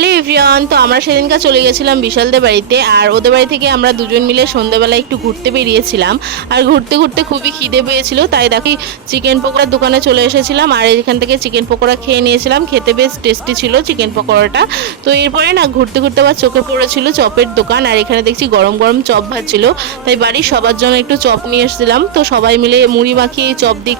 Hello everyone, তো আমরা সেদিনকার চলে গেছিলাম বিশালদের বাড়িতে। আর ওদের বাড়ি থেকে আমরা দুজন মিলে সন্ধ্যাবেলা একটু ঘুরতে বেরিয়েছিলাম। আর ঘুরতে ঘুরতে খুবই খিদে পেয়েছিল, তাই দেখি চিকেন পকোড়ার দোকানে চলে এসেছিলাম। আর এখান থেকে চিকেন পকোড়া খেয়ে নিয়েছিলাম, খেতে বেশ টেস্টি ছিল চিকেন পকোড়াটা। তো এরপরে না ঘুরতে ঘুরতে আবার চোখে পড়েছিল চপের দোকান, আর এখানে দেখছি গরম গরম চপ ভাজছিল। তাই বাড়ির সবার জন্য একটু চপ নিয়ে এসেছিলাম। তো সবাই মিলে মুড়ি মাখিয়ে এই চপ দিয়ে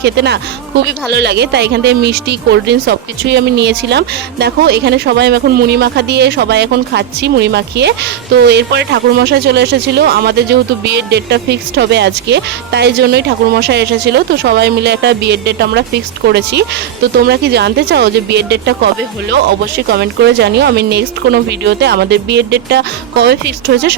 খেতে না খুবই ভালো লাগে, তাই এখান থেকে মিষ্টি কোল্ড ড্রিঙ্কস সব কিছুই আমি নিয়েছিলাম। দেখো এখানে সবাই এখন মুড়ি মাখা দিয়ে সবাই এখন খাচ্ছি মুড়ি মাখিয়ে। তো এরপরে ঠাকুরমশাই চলে এসেছিলো, আমাদের যেহেতু বিয়ের ডেটটা ফিক্সড হবে আজকে, তাই জন্যই ঠাকুরমশাই এসেছিলো। তো সবাই মিলে একটা বিয়ের ডেট আমরা ফিক্সড করেছি। তো তোমরা কি জানতে চাও যে বিয়ের ডেটটা কবে হলো? অবশ্যই কমেন্ট করে জানিও, আমি নেক্সট কোনো ভিডিওতে আমাদের বিয়ের ডেটটা কবে ফিক্সড হয়েছে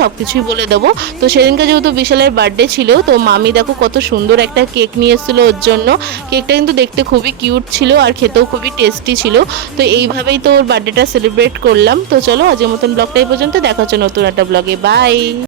সব কিছুই বলে দেবো। তো সেদিনকে যেহেতু বিশালের বার্থডে ছিল, তো মামি দেখো কত সুন্দর একটা কেক নিয়ে এসেছিলো ওর জন্য। কেকটা কিন্তু দেখতে খুবই কিউট ছিল আর খেতেও খুবই টেস্টি ছিল। তো এইভাবেই তো ওর বার্থডেটা সেলিব্রেট করলাম। তো চলো আজকের মতন ব্লগটা এই পর্যন্ত, দেখা হচ্ছে নতুন একটা ব্লগে। বাই।